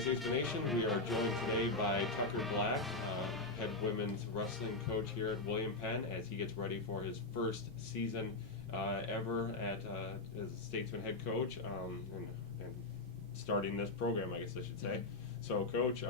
Statesman Nation, we are joined today by Tucker Black, head women's wrestling coach here at William Penn, as he gets ready for his first season ever as Statesman head coach and starting this program, I guess I should say. So, Coach,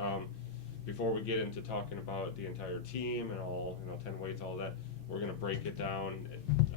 before we get into talking about the entire team and all, 10 weights, all that, we're going to break it down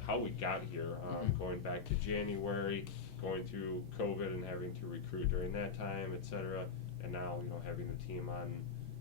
how we got here, going back to January, going through COVID and having to recruit during that time, etc. And now, having the team on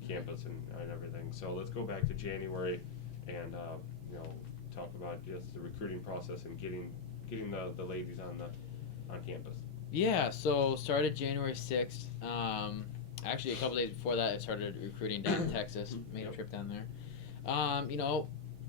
campus and everything. So let's go back to January and, talk about just the recruiting process and getting the ladies on campus. Yeah, so started January 6th. Actually, a couple days before that, I started recruiting down in Texas, made a trip down there.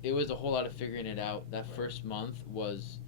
It was a whole lot of figuring it out. That first month was,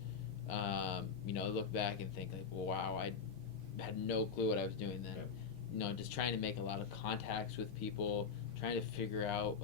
look back and think, like, wow, I had no clue what I was doing then. Just trying to make a lot of contacts with people, trying to figure out,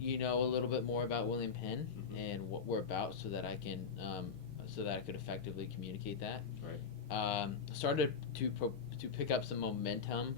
a little bit more about William Penn and what we're about so that I can, so that I could effectively communicate that. Right. Started to pick up some momentum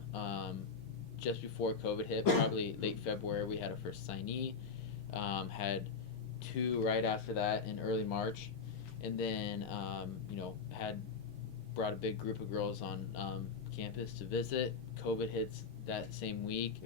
just before COVID hit, probably late February. We had our first signee, had two right after that in early March, and then had brought a big group of girls on campus to visit. COVID hits that same week.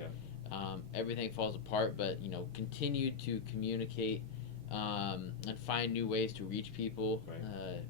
Everything falls apart, but continued to communicate and find new ways to reach people. Right.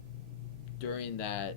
During that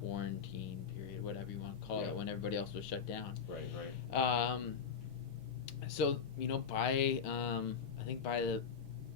quarantine period, whatever you want to call it, when everybody else was shut down. Right. So by I think by the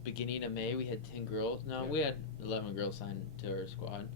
beginning of May, we had 10 girls. No, we had 11 girls signed to our squad.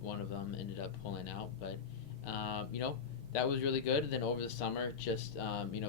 One of them ended up pulling out, but that was really good. Then over the summer, just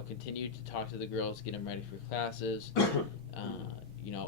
continued to talk to the girls, get them ready for classes.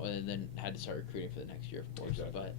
And then had to start recruiting for the next year, of course. Exactly.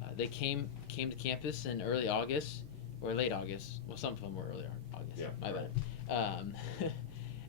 But they came to campus in early August or late August. Well, some of them were early August. My bad.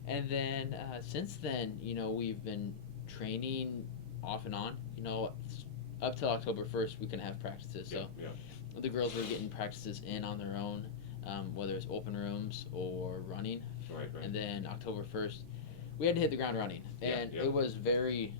And then since then, we've been training off and on. Up till October 1st, we couldn't have practices. So the girls were getting practices in on their own, whether it's open rooms or running. Right. And then October 1st, we had to hit the ground running, and it was very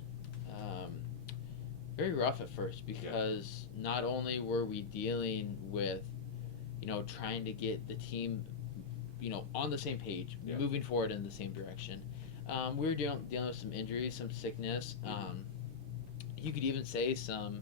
rough at first because not only were we dealing with, trying to get the team, on the same page, moving forward in the same direction. We were dealing with some injuries, some sickness. You could even say some,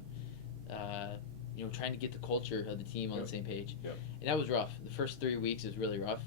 trying to get the culture of the team on the same page. And that was rough. The first 3 weeks was really rough.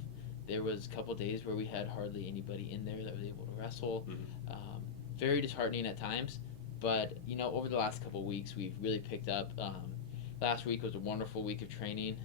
There was a couple days where we had hardly anybody in there that was able to wrestle. Very disheartening at times. But, over the last couple of weeks, we've really picked up. Last week was a wonderful week of training,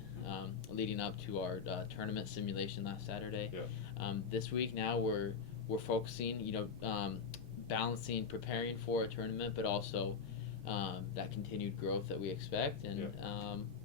leading up to our tournament simulation last Saturday. This week now we're focusing, balancing, preparing for a tournament, but also that continued growth that we expect. And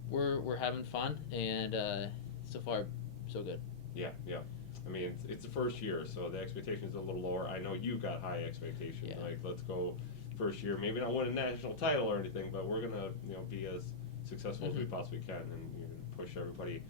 we're having fun, and so far, so good. Yeah. I mean, it's the first year, so the expectation is a little lower. I know you've got high expectations. Like, let's go first year, maybe not win a national title or anything, but we're gonna be as successful as we possibly can, and push everybody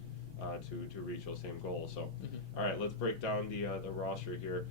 to reach those same goals. So, all right, let's break down the roster here.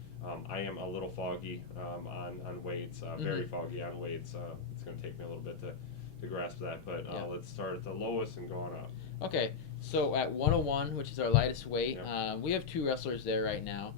I am a little foggy on weights, very foggy on weights. It's gonna take me a little bit to grasp that, but let's start at the lowest and go on up. Okay, so at 101, which is our lightest weight, we have two wrestlers there right now.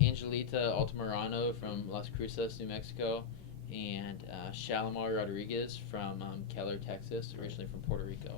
Angelita Altamirano from Las Cruces, New Mexico, and Shalimar Rodriguez from Keller, Texas, originally from Puerto Rico.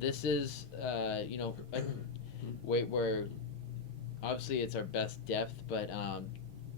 This is, a weight where obviously it's our best depth, but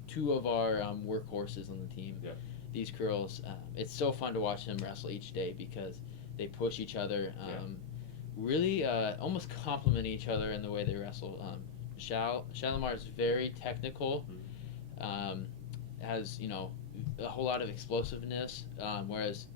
two of our workhorses on the team. These girls, it's so fun to watch them wrestle each day because they push each other, really almost complement each other in the way they wrestle. Shalimar is very technical, has, a whole lot of explosiveness, whereas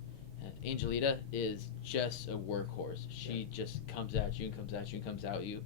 Angelita is just a workhorse. She just comes at you and comes at you and comes at you,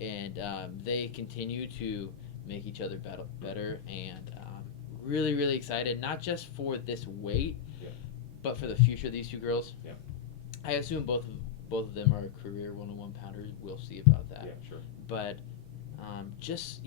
and they continue to make each other better, and really, really excited, not just for this weight, but for the future of these two girls. I assume both of them are career 101 pounders. We'll see about that. Sure. But just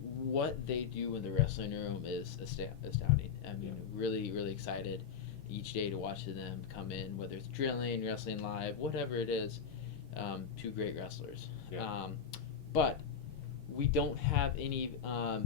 what they do in the wrestling room is astounding. I mean, really, really excited each day to watch them come in, whether it's drilling, wrestling live, whatever it is. Two great wrestlers. Yeah. But we don't have any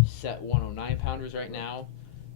set 109 pounders right now.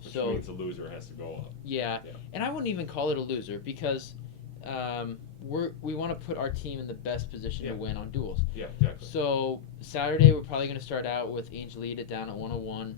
Which so means the loser has to go up. Yeah, and I wouldn't even call it a loser because we want to put our team in the best position to win on duels. Yeah, exactly. So Saturday we're probably going to start out with Angelita down at 101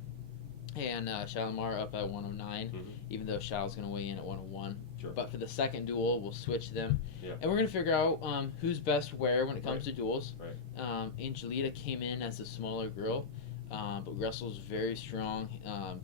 and Shalimar up at 109, even though Shal's going to weigh in at 101. Sure. But for the second duel, we'll switch them. Yeah. And we're going to figure out who's best where when it comes to duels. Right. Angelita came in as a smaller girl, but wrestles very strong,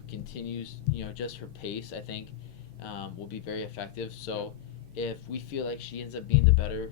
continues, just her pace, I think, will be very effective. So if we feel like she ends up being the better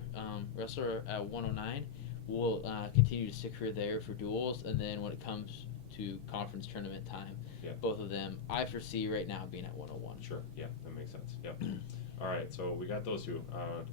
wrestler at 109, we'll continue to stick her there for duels. And then when it comes to conference tournament time, both of them, I foresee right now being at 101. Sure, yeah, that makes sense. Yep. All right, so we got those two.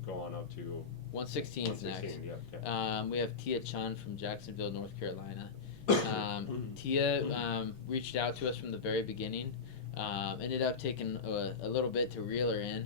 Go on up to 116 is next. Yep. We have Tia Chun from Jacksonville, North Carolina. Tia reached out to us from the very beginning. Ended up taking a little bit to reel her in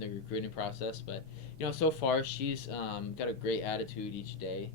the recruiting process, but so far she's got a great attitude each day.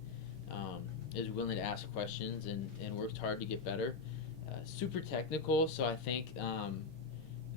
Is willing to ask questions and works hard to get better. Super technical, so I think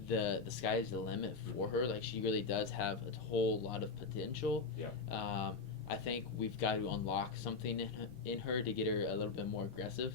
the sky's the limit for her. Like, she really does have a whole lot of potential. I think we've got to unlock something in her to get her a little bit more aggressive.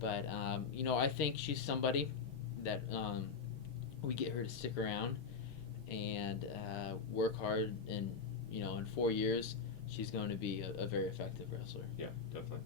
But I think she's somebody that we get her to stick around and work hard, and in 4 years she's going to be a very effective wrestler. Yeah, definitely.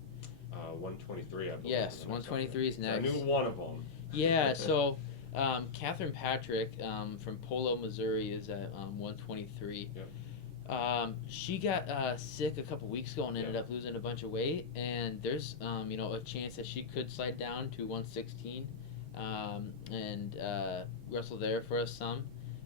123, I believe. Yes, 123 is next. I knew one of them. Yeah, so Catherine Patrick from Polo, Missouri is at 123. She got sick a couple weeks ago and ended up losing a bunch of weight, and there's a chance that she could slide down to 116 and wrestle there for us some.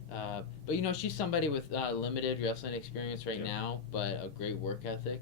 But she's somebody with limited wrestling experience right now, but a great work ethic.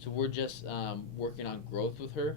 So we're just working on growth with her,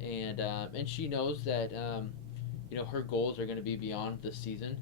and she knows that her goals are going to be beyond this season.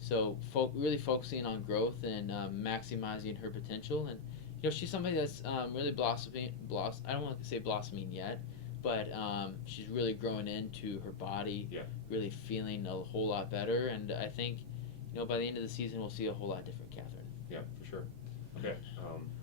So really focusing on growth and maximizing her potential, and she's somebody that's really blossoming. I don't want to say blossoming yet, but she's really growing into her body. Really feeling a whole lot better, and I think by the end of the season we'll see a whole lot different Catherine. Yeah, for sure. Okay.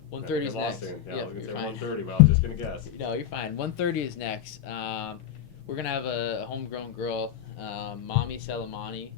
130 is next. Yeah, I was going to say fine. 130, but I was just going to guess. No, you're fine. 130 is next. We're going to have a homegrown girl, Mami Salamani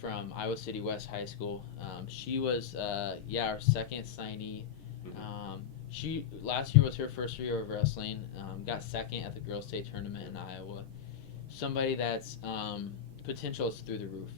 from Iowa City West High School. She was, our second signee. She last year was her first year of wrestling. Got second at the Girls State Tournament in Iowa. Somebody that's potential is through the roof.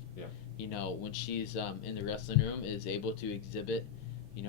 When she's in the wrestling room, is able to exhibit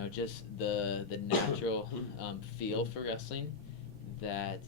just the natural feel for wrestling that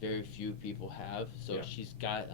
very few people have. So she's got,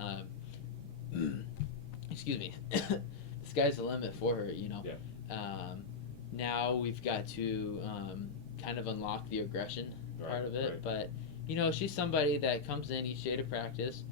excuse me, the sky's the limit for her, Now we've got to kind of unlock the aggression part of it. But, she's somebody that comes in each day to practice.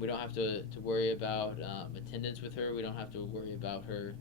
We don't have to worry about attendance with her. We don't have to worry about her,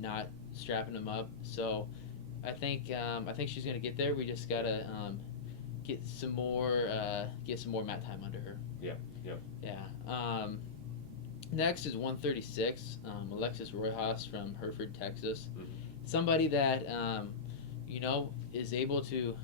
not strapping them up. So I think she's gonna get there. We just gotta get some more mat time under her. Next is 136. Alexis Royhaus from Hereford, Texas. Somebody that is able to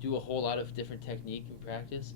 do a whole lot of different technique in practice.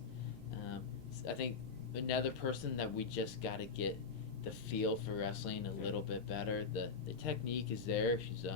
I think another person that we just got to get the feel for wrestling a little bit better. The technique is there. She's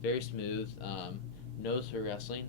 very smooth, knows her wrestling.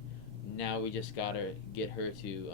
Now we just got to get her to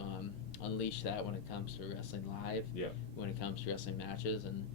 unleash that when it comes to wrestling live, when it comes to wrestling matches. And,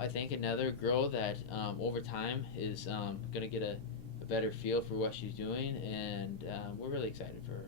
I think another girl that over time is going to get a better feel for what she's doing, and we're really excited for her.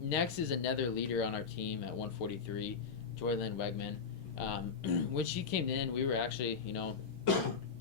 Next is another leader on our team at 143, Joylyn Wegman. When she came in, we were actually,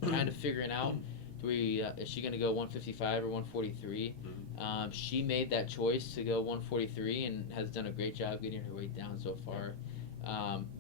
kind of figuring out is she going to go 155 or 143? Mm-hmm. She made that choice to go 143 and has done a great job getting her weight down so far.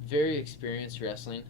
Very experienced wrestling,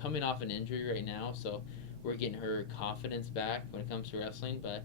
coming off an injury right now, so we're getting her confidence back when it comes to wrestling. But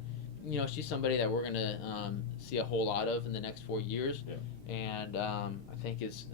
she's somebody that we're going to see a whole lot of in the next 4 years, and I think is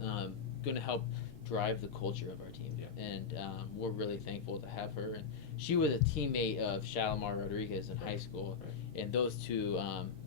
going to help drive the culture of our team. And we're really thankful to have her. And she was a teammate of Shalimar Rodriguez in high school, and those two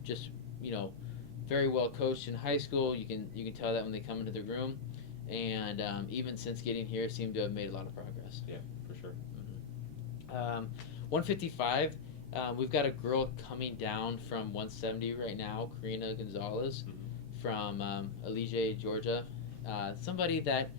just very well coached in high school. You can tell that when they come into the room, and even since getting here, seem to have made a lot of progress. Yeah, for sure. 155. We've got a girl coming down from 170 right now, Karina Gonzalez, from Alige, Georgia. Somebody that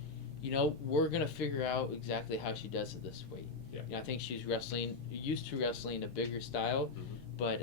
we're gonna figure out exactly how she does it this weight. I think she's used to wrestling a bigger style, but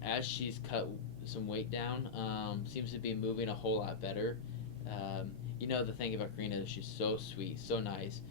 as she's cut some weight down, seems to be moving a whole lot better. The thing about Karina is she's so sweet, so nice.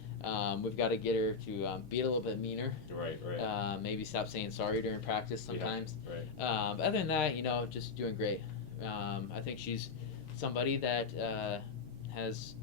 We've got to get her to be a little bit meaner. Right. Maybe stop saying sorry during practice sometimes. Yeah, right. Other than that, just doing great. I think she's somebody that has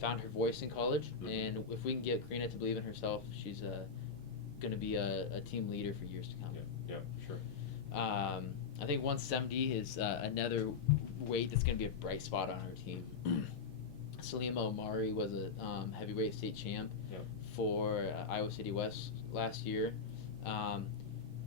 found her voice in college, and if we can get Karina to believe in herself, she's going to be a team leader for years to come. Yeah, sure. I think 170 is another weight that's going to be a bright spot on our team. Salima Omari was a heavyweight state champ for Iowa City West last year.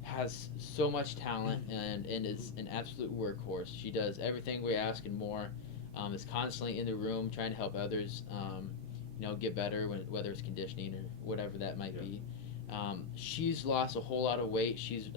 Has so much talent and is an absolute workhorse. She does everything we ask and more. Is constantly in the room trying to help others, get better, whether it's conditioning or whatever that might be. She's lost a whole lot of weight. She's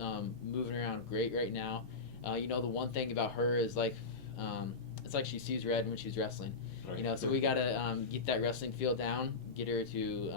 moving around great right now. The one thing about her is it's like she sees red when she's wrestling. Right. So we gotta get that wrestling feel down, get her to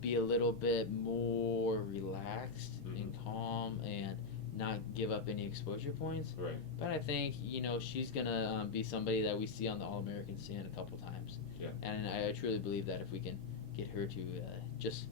be a little bit more relaxed and calm, and not give up any exposure points. Right. But I think she's gonna be somebody that we see on the All-American stand a couple times. Yeah. And I truly believe that if we can get her to just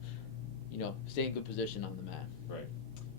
stay in good position on the mat. Right.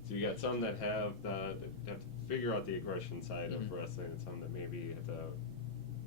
So you got some that have to figure out the aggression side of wrestling, and some that maybe have to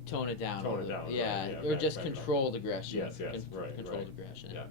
tone it down. Yeah. Or just controlled aggression. Yes. Right. Controlled aggression. Yeah.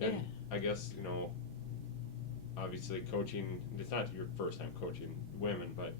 And I guess obviously coaching, it's not your first time coaching women, but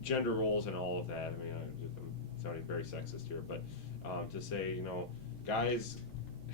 gender roles and all of that. I mean, I'm sounding very sexist here, but to say guys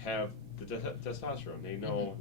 have the testosterone. They know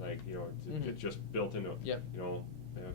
it's just built into it.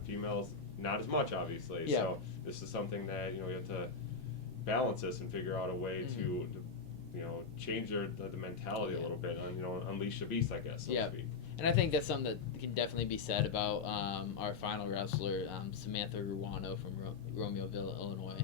Females not as much, obviously. So this is something that you have to balance this and figure out a way to change the mentality a little bit and unleash the beast, I guess, so to speak. And I think that's something that can definitely be said about our final wrestler, Samantha Ruano from Romeoville, Illinois.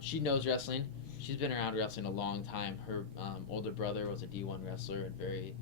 She knows wrestling. She's been around wrestling a long time. Her older brother was a D1 wrestler and very,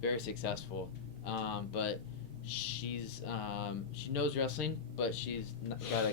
very successful. But she knows wrestling, but she's got to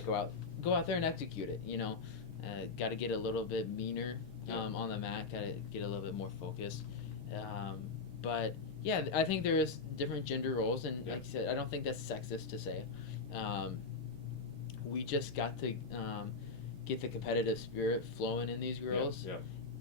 go out there and execute it. Got to get a little bit meaner on the mat. Got to get a little bit more focused. But yeah, I think there is different gender roles, and like I said, I don't think that's sexist to say. We just got to get the competitive spirit flowing in these girls,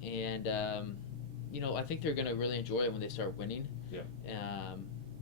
and I think they're gonna really enjoy it when they start winning.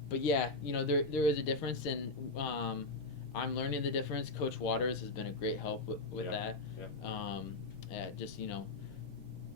But there is a difference, and I'm learning the difference. Coach Waters has been a great help with that. Just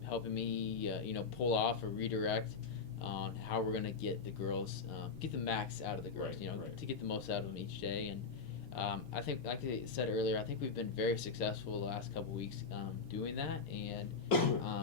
helping me pull off or redirect on how we're gonna get the girls, get the max out of the girls, to get the most out of them each day. And I think, like I said earlier, I think we've been very successful the last couple weeks doing that, and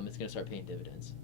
it's gonna start paying dividends.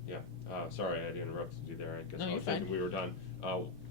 Sorry, I interrupted you there. I guess No, I was you're thinking fine. we were done.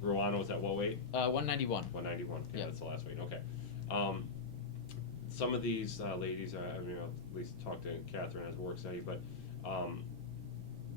Ruano was at what weight? 191. 191. Yeah, that's the last weight. Okay. Some of these ladies, at least talk to Catherine as a work study, but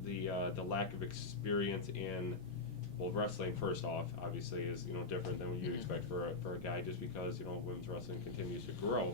the lack of experience in wrestling, first off, obviously is different than what you'd expect for a guy, just because women's wrestling continues to grow.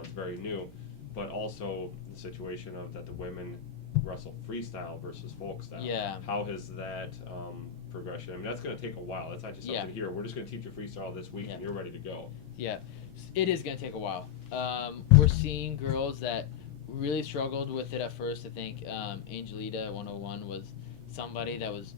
It's very new, but also the situation of that the women wrestle freestyle versus folk style. Yeah. How has that progression? I mean, that's going to take a while. That's not just something here. We're just going to teach you freestyle this week, and you're ready to go. Yeah, it is going to take a while. We're seeing girls that really struggled with it at first. I think Angelita 101 was somebody that was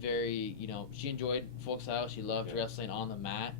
very, she enjoyed folk style. She loved wrestling on the mat.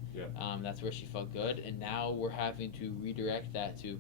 That's where she felt good. And now we're having to redirect that to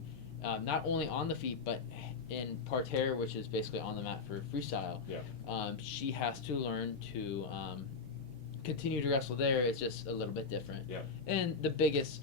not only on the feet, but in parterre, which is basically on the mat for freestyle. She has to learn to continue to wrestle there. It's just a little bit different. And the biggest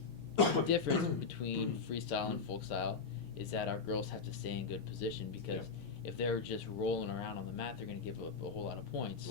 difference between freestyle and folk style is that our girls have to stay in good position, because if they're just rolling around on the mat, they're going to give up a whole lot of points.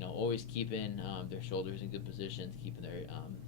Always keeping their shoulders in good positions, keeping their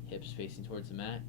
hips facing towards the mat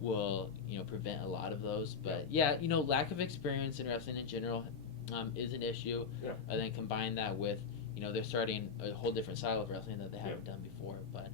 will prevent a lot of those. But lack of experience in wrestling in general is an issue. And then combine that with they're starting a whole different style of wrestling that they haven't done before. But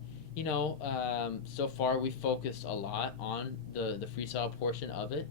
so far we focused a lot on the freestyle portion of it.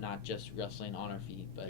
Not just wrestling on our feet, but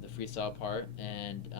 the freestyle part. And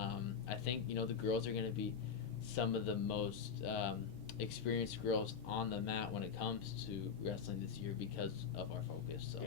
I think the girls are going to be some of the most experienced girls on the mat when it comes to wrestling this year because of our focus. So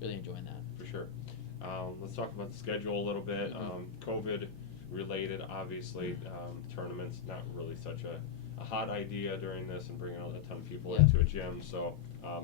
really enjoying that. For sure. Let's talk about the schedule a little bit. COVID related, obviously. Tournaments not really such a hot idea during this, and bringing a ton of people into a gym. So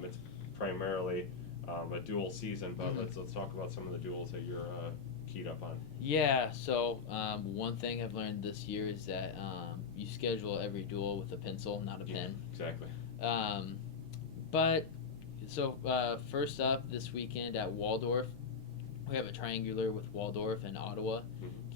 it's primarily a dual season. But let's talk about some of the duels that you're keyed up on. Yeah. So one thing I've learned this year is that you schedule every duel with a pencil, not a pen. Exactly. But so first up this weekend at Waldorf, we have a triangular with Waldorf and Ottawa,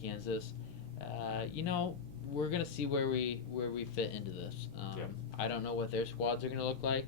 Kansas. We're gonna see where we fit into this. I don't know what their squads are gonna look like,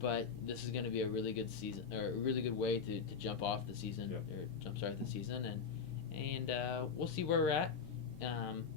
but this is gonna be a really good season, or a really good way to jump off the season, or jumpstart the season, and we'll see where we're at.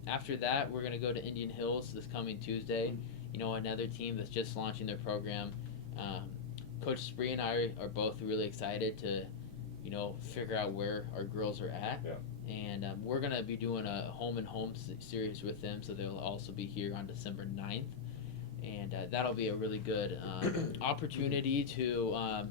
After that, we're gonna go to Indian Hills this coming Tuesday. Another team that's just launching their program. Coach Spree and I are both really excited to figure out where our girls are at. And we're going to be doing a home and home series with them, so they'll also be here on December 9th. And that'll be a really good opportunity to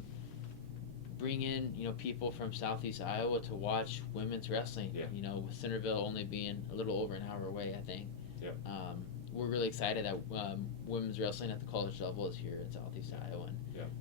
bring in, people from Southeast Iowa to watch women's wrestling. With Centerville only being a little over an hour away, I think. We're really excited that women's wrestling at the college level is here in Southeast Iowa, and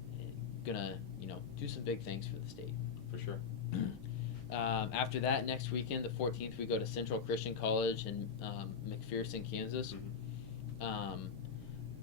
gonna, do some big things for the state. For sure. After that, next weekend, the 14th, we go to Central Christian College in McPherson, Kansas.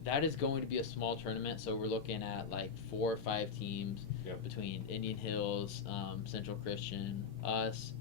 That is going to be a small tournament, so we're looking at like 4 or 5 teams between Indian Hills, Central Christian, us,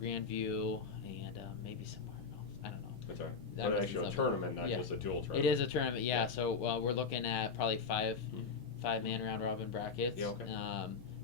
Grandview, and maybe somewhere else. I don't know. That's all right. But actually a tournament, not just a dual tournament. It is a tournament, so we're looking at probably 5-man round robin brackets.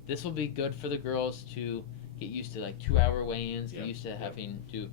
This will be good for the girls to get used to, like 2-hour weigh-ins, get used to having to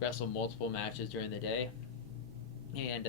wrestle multiple matches during the day. And,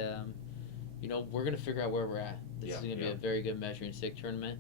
we're going to figure out where we're at. This is going to be a very good measuring stick tournament.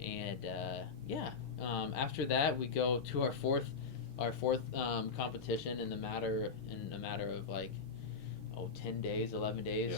And, after that, we go to our fourth competition in a matter of like 10 days, 11 days,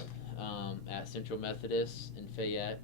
at Central Methodist in Fayette.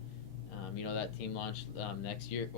That team launched last year,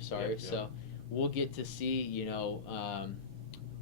so we'll get to see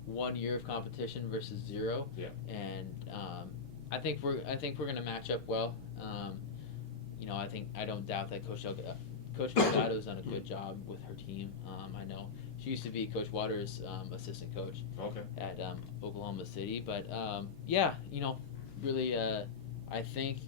1 year of competition versus 0. And I think we're going to match up well. I don't doubt that Coach Delgado's done a good job with her team. I know she used to be Coach Waters' assistant coach at Oklahoma City, but really, I think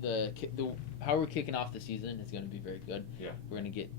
the how we're kicking off the season is going to be very good. We're going to get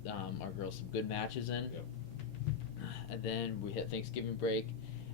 our girls some good matches in, and then we hit Thanksgiving break.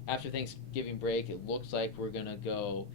After Thanksgiving break, it looks like we're going to go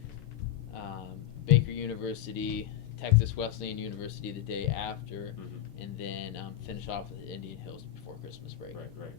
Baker University, Texas Wesleyan University the day after, and then finish off with Indian Hills before Christmas break. Right.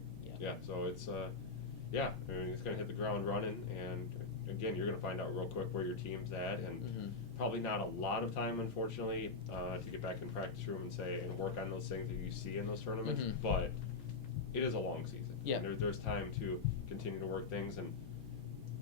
So it's it's going to hit the ground running, and again, you're going to find out real quick where your team's at, and probably not a lot of time, unfortunately, to get back in practice room and work on those things that you see in those tournaments. But it is a long season. Yeah. There's time to continue to work things, and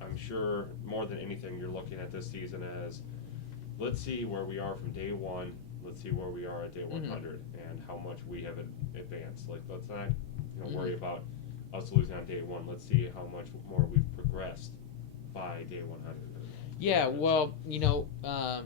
I'm sure more than anything you're looking at this season as, let's see where we are from day one, let's see where we are at day 100 and how much we have advanced. Like, let's not worry about us losing on day one. Let's see how much more we've progressed by day 100. Yeah, well,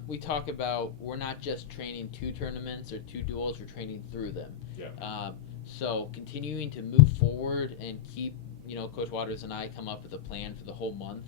we talk about we're not just training 2 tournaments or 2 duels, we're training through them. Yeah. So continuing to move forward and keep, Coach Waters and I come up with a plan for the whole month.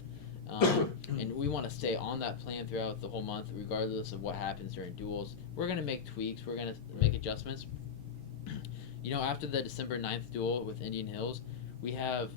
And we want to stay on that plan throughout the whole month, regardless of what happens during duels. We're going to make tweaks. We're going to make adjustments. After the December 9th duel with Indian Hills, we have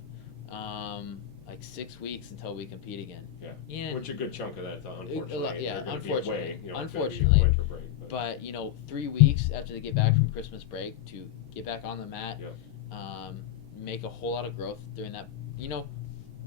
like 6 weeks until we compete again. Yeah. Which a good chunk of that, unfortunately. Unfortunately. Winter break, but 3 weeks after they get back from Christmas break to get back on the mat, make a whole lot of growth during that.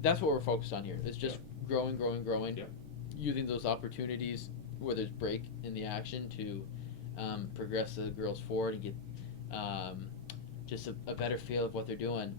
That's what we're focused on here. It's just growing, using those opportunities where there's break in the action to progress the girls forward and get just a better feel of what they're doing.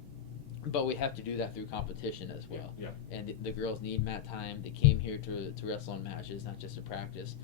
But we have to do that through competition as well. Yeah. And the girls need mat time. They came here to wrestle in matches, not just to practice.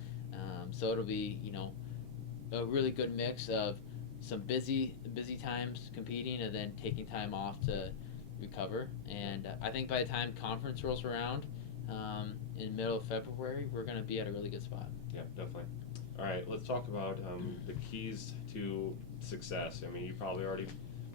So it'll be, a really good mix of some busy times competing and then taking time off to recover. And I think by the time conference rolls around in the middle of February, we're going to be at a really good spot. Yeah, definitely. All right, let's talk about the keys to success. I mean, you probably already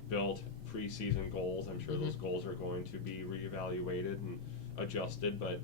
built preseason goals. I'm sure those goals are going to be reevaluated and adjusted, but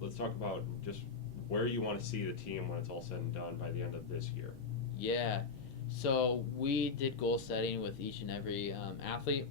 let's talk about just where you want to see the team when it's all said and done by the end of this year. Yeah, so we did goal setting with each and every athlete,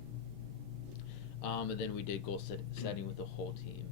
and then we did goal setting with the whole team.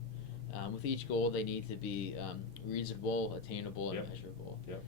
With each goal, they need to be reasonable, attainable, and measurable. Yep.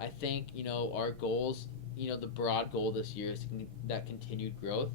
I think our goals. The broad goal this year is that continued growth.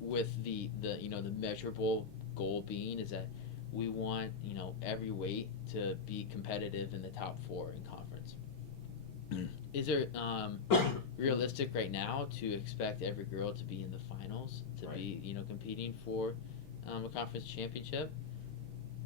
With the measurable goal being is that we want every weight to be competitive in the top 4 in conference. Is it realistic right now to expect every girl to be in the finals, to be competing for a conference championship?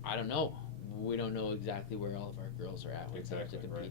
I don't know. We don't know exactly where all of our girls are at when it comes to competing.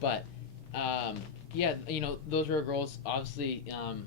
But those are our goals. Obviously, from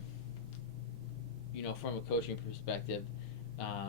a coaching perspective,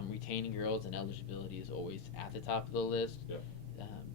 retaining girls and eligibility is always at the top of the list. Yep.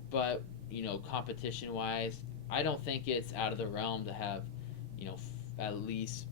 But competition-wise, I don't think it's out of the realm to have, at least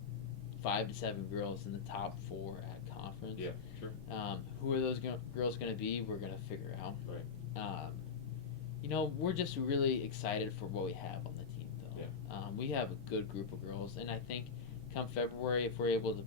5 to 7 girls in the top 4 at conference. Yeah, sure. Who are those girls going to be? We're going to figure out. Right. We're just really excited for what we have on the team, though. Yeah. We have a good group of girls, and I think come February, if we're able to,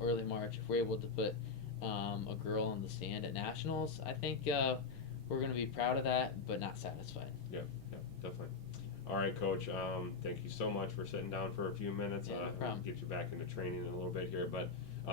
early March, if we're able to put a girl on the stand at nationals, I think we're going to be proud of that, but not satisfied. Yeah, definitely. All right, Coach. Thank you so much for sitting down for a few minutes. Yeah, no problem. We'll get you back into training in a little bit here, but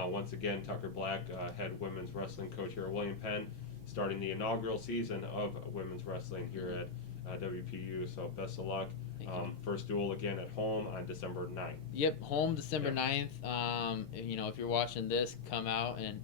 once again, Tucker Black, head women's wrestling coach here at William Penn, starting the inaugural season of women's wrestling here at WPU. So best of luck. First duel again at home on December 9th. Yep, home December 9th. If you're watching this, come out and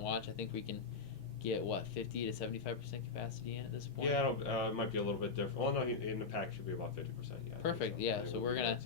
watch. I think we can get 50 to 75% capacity in at this point. Yeah, it might be a little bit different. Well, no, in the pack should be about 50%. Yeah. Perfect. Yeah. So we're gonna.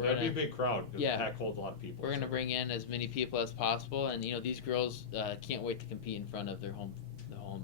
That'd be a big crowd because the pack holds a lot of people. We're gonna bring in as many people as possible, and these girls can't wait to compete in front of their home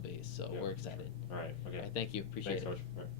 base. So we're excited. All right. Okay. All right, thank you. Appreciate it. Thanks, Coach. All right.